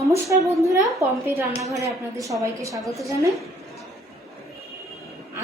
নমস্কার বন্ধুরা, পম্পির রান্নাঘরে আপনাদের সবাইকে স্বাগত জানাই।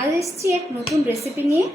আজ এসেছি এক নতুন রেসিপি নিয়ে।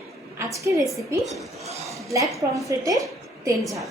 আজকের রেসিপি ব্ল্যাক পমফ্রেটের তেল ঝাল,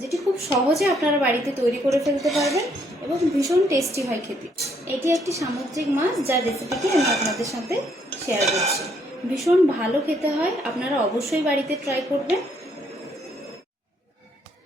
যেটি খুব সহজে আপনারা বাড়িতে তৈরি করে ফেলতে পারবেন এবং ভীষণ টেস্টি হয় খেতে। এটি একটি সামুদ্রিক মাছ, যার রেসিপিটি আমি আপনাদের সাথে শেয়ার করছি। ভীষণ ভালো খেতে হয়, আপনারা অবশ্যই বাড়িতে ট্রাই করবেন।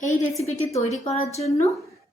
এই রেসিপিটি তৈরি করার জন্য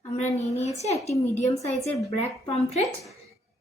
আমরা নিয়েছি একটি মিডিয়াম সাইজের ব্ল্যাক পমফ্রেট,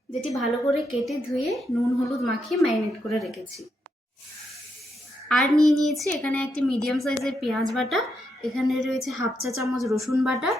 যেটি ভালো করে কেটে ধুয়ে নুন হলুদ মাখিয়ে ম্যারিনেট করে রেখেছি। আর নিয়েছি এখানে একটি মিডিয়াম সাইজের পেঁয়াজ বাটা, এখানে রয়েছে হাফ চা চামচ রসুন বাটা,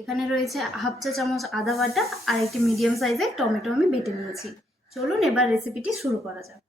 এখানে রয়েছে হাফ চা চামচ আদা বাটা, আর একটি মিডিয়াম সাইজের টমেটো আমি বেটে নিয়েছি। চলুন এবার রেসিপিটি শুরু করা যাক।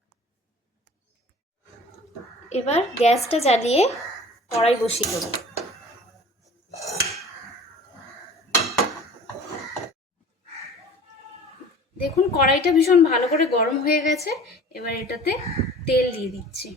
এবার গ্যাসটা জ্বালিয়ে কড়াই বসিয়ে দেবো। দেখুন কড়াইটা ভীষণ ভালো করে গরম হয়ে গেছে। এবার এটাতে তেল দিয়ে দিচ্ছি।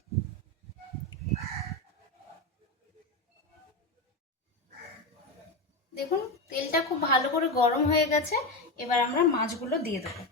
দেখুন তেলটা খুব ভালো করে গরম হয়ে গেছে। এবার আমরা মাছগুলো দিয়ে দেবো।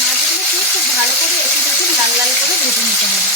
মাছগুলোকে খুব ভালো করে একটু লাল লাল করে ভেজে নিতে হবে।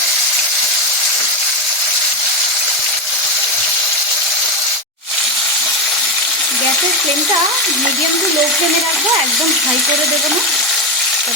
গ্যাসের ফ্লেমটা মিডিয়াম টু লো ফ্লেমে রাখবো, একদম হাই করে দেবো না,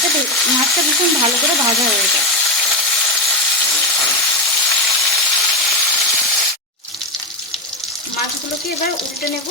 যাতে মাছটা ভীষণ ভালো করে ভাজা হয়ে যায়। মাছগুলোকে এবার উল্টে নেব।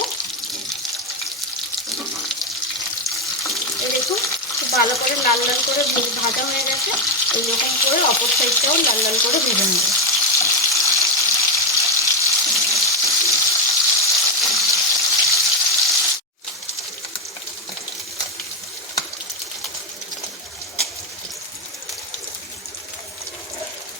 এই দেখুন খুব ভালো করে লাল লাল করে ভাজা হয়ে গেছে। এইরকম করে অপর সাইডটাও লাল লাল করে ভেজে নেব।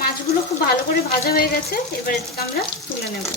মাছগুলো খুব ভালো করে ভাজা হয়ে গেছে। এবার এটাকে আমরা তুলে নেব।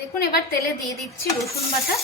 দেখুন এবার তেলে দিয়ে দিচ্ছি রসুন বাটা,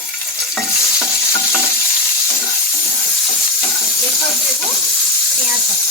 এরপর দেব পেঁয়াজ বাটা।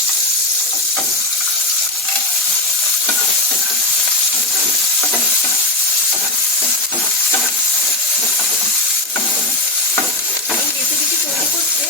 এই রেসিপিটি তৈরি করতে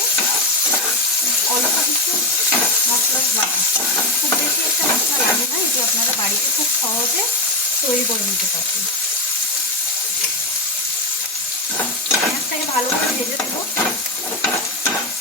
অল্প কিছু মশলা লাগে, খুব বেশি একটা মশলা লাগে না। এটি আপনারা বাড়িতে খুব সহজে তৈরি করে নিতে পারবেন। পেঁয়াজটাকে ভালো করে ভেজে দেবো,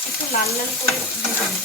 একটু লাল লাল করে ভেজে নেব।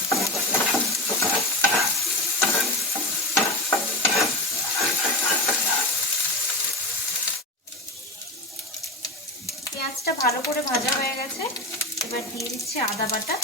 পেঁয়াজটা ভালো করে ভাজা হয়ে গেছে। এবার দিয়ে দিচ্ছি আদা বাটা,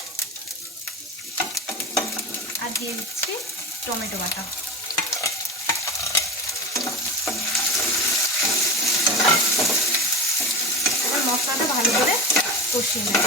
আর দিয়ে দিচ্ছি টমেটো বাটা। এবার মশলাটা ভালো করে কষিয়ে নেব।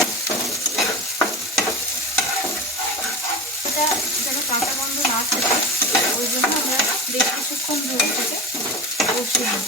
এটা যেন কাঁচা গন্ধ না থাকে, ওই জন্য আমরা বেশ কিছুক্ষণ ধরে থেকে কষিয়ে নেব।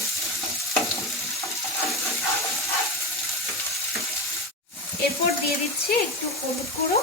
এরপর দিয়ে দিচ্ছি একটু হলুদ গুঁড়ো,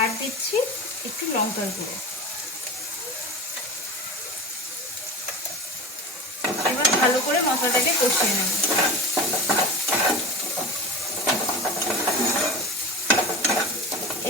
আর দিচ্ছি একটু লঙ্কার গুঁড়ো। এবার ভালো করে মশলাটাকে কষিয়ে নেব।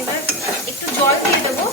এবার একটু জল দিয়ে দেবো,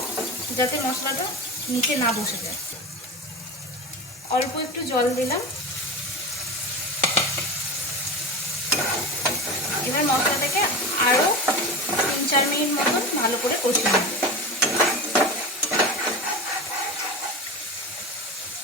যাতে মশলাটা নিচে না বসে যায়। অল্প একটু জল দিলাম। এবার মশলাটাকে আরো 3-4 মিনিট মতন ভালো করে কষিয়ে নেব,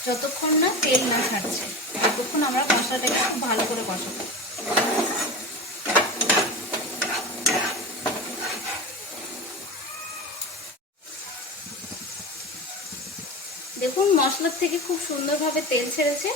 যতক্ষণ না তেল না ছাড়ছে ততক্ষণ আমরা মশলাটাকে খুব ভালো করে কষাবো। দেখুন মশলার থেকে খুব সুন্দরভাবে তেল ছেড়েছে।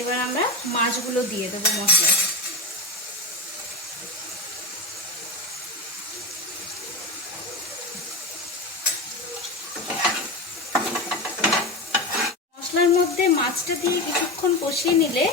এবার আমরা মাছগুলো দিয়ে দেবো মশলা। মশলার মধ্যে মাছটা দিয়ে কিছুক্ষণ কষিয়ে নিলে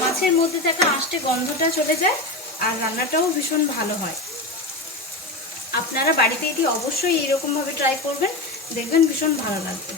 মাছের মধ্যে থাকা আঁশটে গন্ধটা চলে যায় আর রান্নাটাও ভীষণ ভালো হয়। আপনারা বাড়িতে এটি অবশ্যই এইরকমভাবে ট্রাই করবেন, দেখবেন ভীষণ ভালো লাগবে।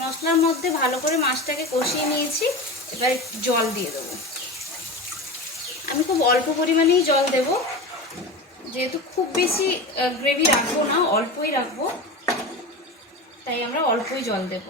মশলার মধ্যে ভালো করে মাছটাকে কষিয়ে নিয়েছি, এবার জল দিয়ে দেবো। আমি খুব অল্প পরিমাণেই জল দেব, যেহেতু খুব বেশি গ্রেভি রাখবো না, অল্পই রাখবো, তাই আমরা অল্পই জল দেব।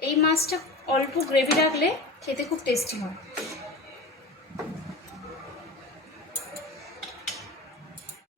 এই মাছটা অল্প গ্রেভি রাখলে খেতে খুব টেস্টি হয়।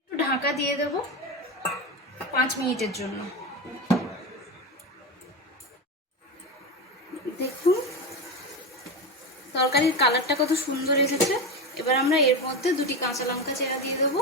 একটু ঢাকা দিয়ে দেব 5 মিনিটের জন্য। দেখুন তরকারির কালারটা কত সুন্দর এসেছে। এবার আমরা এর মধ্যে 2টি কাঁচা লঙ্কা চেরা দিয়ে দেবো,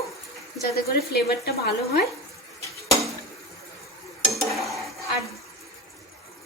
যাতে করে ফ্লেভারটা ভালো হয়।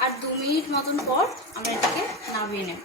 আর 2 মিনিট মতন পর আমরা এটাকে নামিয়ে নেব।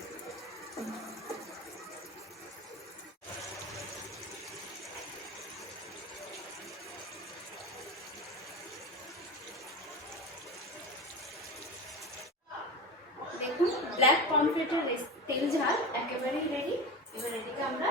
দেখুন ব্ল্যাক পমফ্রেটের তেল ঝাল একেবারেই রেডি। এবার এটাকে আমরা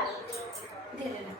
ঢেলে নেব।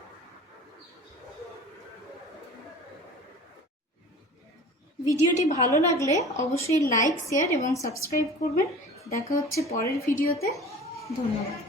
ভিডিওটি ভালো লাগলে অবশ্যই লাইক, শেয়ার এবং সাবস্ক্রাইব করবেন। দেখা হচ্ছে পরের ভিডিওতে। ধন্যবাদ।